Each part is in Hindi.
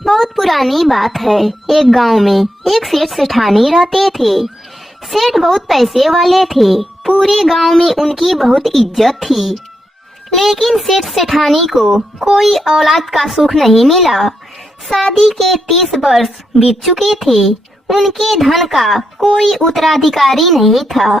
बहुत पुरानी बात है। एक गांव में एक सेठ सेठानी रहते थे। सेठ बहुत पैसे वाले थे। पूरे गांव में उनकी बहुत इज्जत थी। लेकिन सेठ सेठानी को कोई औलाद का सुख नहीं मिला। शादी के 30 वर्ष बीत चुके थे। उनके धन का कोई उत्तराधिकारी नहीं था।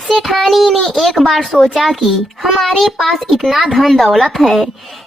सेठानी ने एक बार सोचा कि हमारे पास इतना धन दौलत है,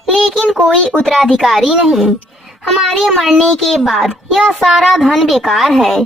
लेकिन कोई उत्तराधिकारी नहीं। हमारे मरने के बाद यह सारा धन बेकार है।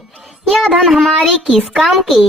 यह धन हमारे किस काम के।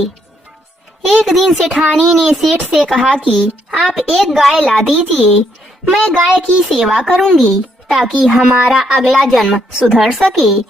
एक दिन सेठानी ने सेठ से कहा कि आप एक गाय ला दीजिए। मैं गाय की सेवा करूंगी ताकि हमारा अगला जन्म सुधर सके।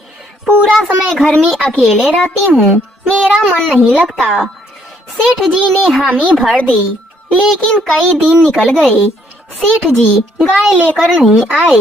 पूरा समय घर में अकेले रहती हूँ, मेरा मन नहीं लगता। सेठ जी ने हामी भर दी, लेकिन कई दिन निकल गए। सेठ जी गाय लेकर नहीं आए।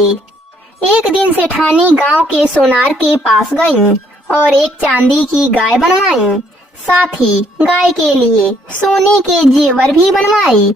एक दिन सेठानी गांव के सोनार के पास गईं और एक चांदी की गाय बनवाई। साथ ही गाय के लिए सोने के जेवर भी बनवाई।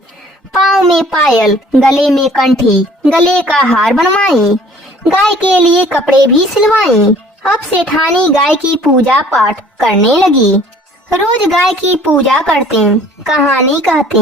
पाँव में पायल, गले में कंठी, गले का हार बनवाई। गाय के लिए कपड़े भी सिलवाई। अब सेठानी गाय की पूजा पाठ करने लगी। रोज गाय की पूजा करती, कहानी कहती,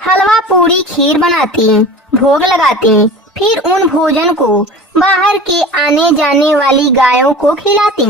हलवा पूरी खीर बनाती, भोग लगाती। फिर उन भोजन को बाहर के आने जाने वाली गायों को खिलाती।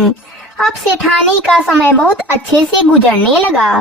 अब सेठानी का समय बहुत अच्छे से गुजरने लगा।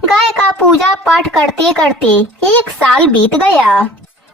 गाय का पूजा पाठ करते करते 1 साल बीत गया।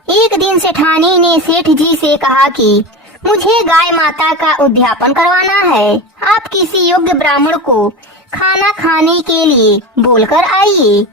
एक दिन सेठानी ने सेठ जी से कहा कि मुझे गाय माता का उद्यापन करवाना है। आप किसी योग्य ब्राह्मण को खाना खाने के लिए बोलकर आइए।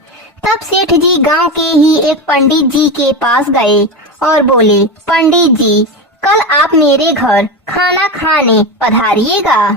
तब सेठ जी गांव के ही एक पंडित जी के पास गए और बोले, पंडित जी, कल आप मेरे घर खाना खाने पधारिएगा।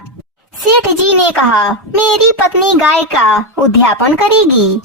सेठ जी ने कहा, मेरी पत्नी गाय का उद्यापन करेगी।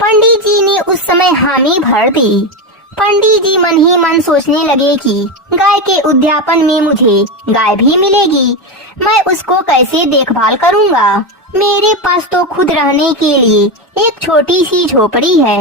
पंडित जी ने उस समय हामी भर दी। पंडित जी मन ही मन सोचने लगे कि गाय के उद्यापन में मुझे गाय भी मिलेगी। मैं उसको कैसे देखभाल करूंगा। मेरे पास तो खुद रहने के लिए एक छोटी सी झोपड़ी है।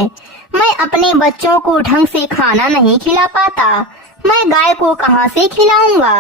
मैं अपने बच्चों को ढंग से खाना नहीं खिला पाता। मैं गाय को कहां से खिलाऊंगा।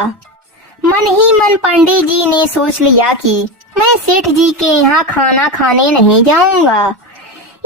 मन ही मन पंडित जी ने सोच लिया कि मैं सेठ जी के यहाँ खाना खाने नहीं जाऊंगा।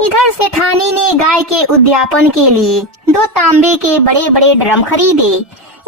इधर सेठानी ने गाय के उद्यापन के लिए 2 तांबे के बड़े बड़े ड्रम खरीदे।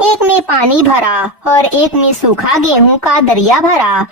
एक में पानी भरा और एक में सूखा गेहूं का दरिया भरा।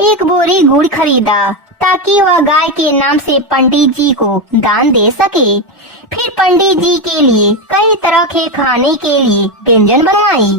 एक बोरी गुड़ खरीदा ताकि वह गाय के नाम से पंडित जी को दान दे सके। फिर पंडित जी के लिए कई तरह के खाने के लिए व्यंजन बनवाई।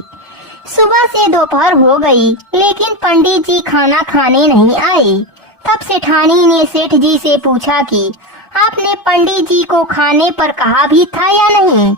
सुबह से दोपहर हो गई, लेकिन पंडित जी खाना खाने नहीं आए। तब सेठानी ने सेठ जी से पूछा कि आपने पंडित जी को खाने पर कहा भी था या नहीं।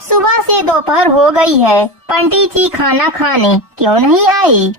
सुबह से दोपहर हो गई है, पंडित जी खाना खाने क्यों नहीं आए।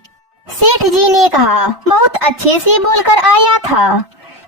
सेठ जी ने कहा, बहुत अच्छे से बोलकर आया था।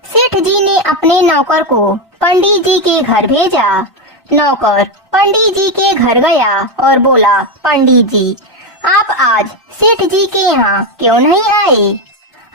सेठ जी ने अपने नौकर को पंडित जी के घर भेजा। नौकर पंडित जी के घर गया और बोला, पंडित जी, आप आज सेठ जी के यहाँ क्यों नहीं आए।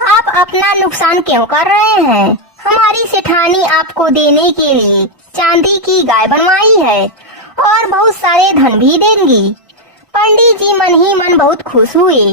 आप अपना नुकसान क्यों कर रहे हैं। हमारी सेठानी आपको देने के लिए चांदी की गाय बनवाई है और बहुत सारे धन भी देंगी। पंडित जी मन ही मन बहुत खुश हुए।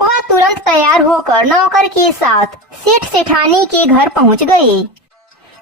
वह तुरंत तैयार होकर नौकर के साथ सेठ सेठानी के घर पहुंच गए।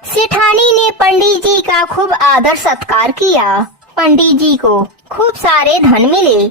सेठानी ने पंडित जी का खूब आदर सत्कार किया। पंडित जी को खूब सारे धन मिले।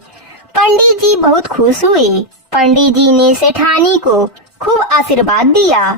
पंडित जी बहुत खुश हुए। पंडित जी ने सेठानी को खूब आशीर्वाद दिया।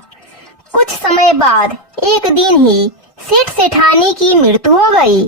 कुछ समय बाद एक दिन ही सेठ सेठानी की मृत्यु हो गई।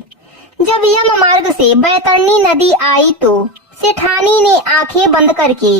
जब यम मार्ग से बैतरणी नदी आई तो सेठानी ने आंखें बंद करके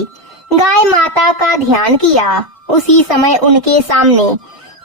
गाय माता का ध्यान किया। उसी समय उनके सामने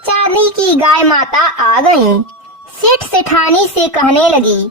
चांदी की गाय माता आ गईं। सेठ सेठानी से कहने लगी,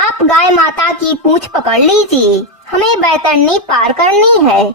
आप गाय माता की पूंछ पकड़ लीजिए, हमें बैतरणी पार करनी है।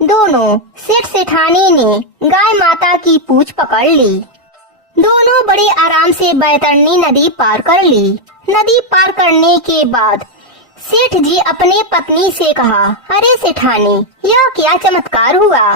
दोनों सेठ सेठानी ने गाय माता की पूंछ पकड़ ली। दोनों बड़े आराम से बैतरणी नदी पार कर ली। नदी पार करने के बाद सेठ जी अपने पत्नी से कहा, अरे सेठानी, यह क्या चमत्कार हुआ।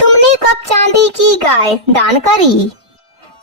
तुमने कब चांदी की गाय दान करी।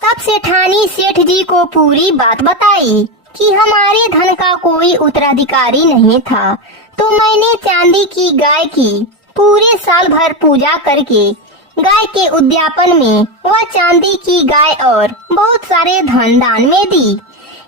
तब सेठानी सेठ जी को पूरी बात बताई कि हमारे धन का कोई उत्तराधिकारी नहीं था, तो मैंने चांदी की गाय की पूरे साल भर पूजा करके गाय के उद्यापन में वह चांदी की गाय और बहुत सारे धन दान में दी।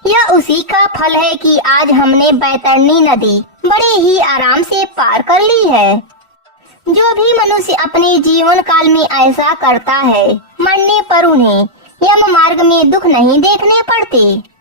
यह उसी का फल है कि आज हमने बैतरणी नदी बड़े ही आराम से पार कर ली है। जो भी मनुष्य अपने जीवन काल में ऐसा करता है, मरने पर उन्हें यम मार्ग में दुख नहीं देखने पड़ते।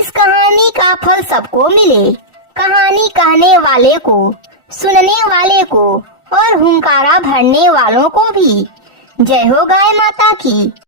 इस कहानी का फल सबको मिले, कहानी कहने वाले को, सुनने वाले को और हुंकारा भरने वालों को भी। जय हो गाय माता की।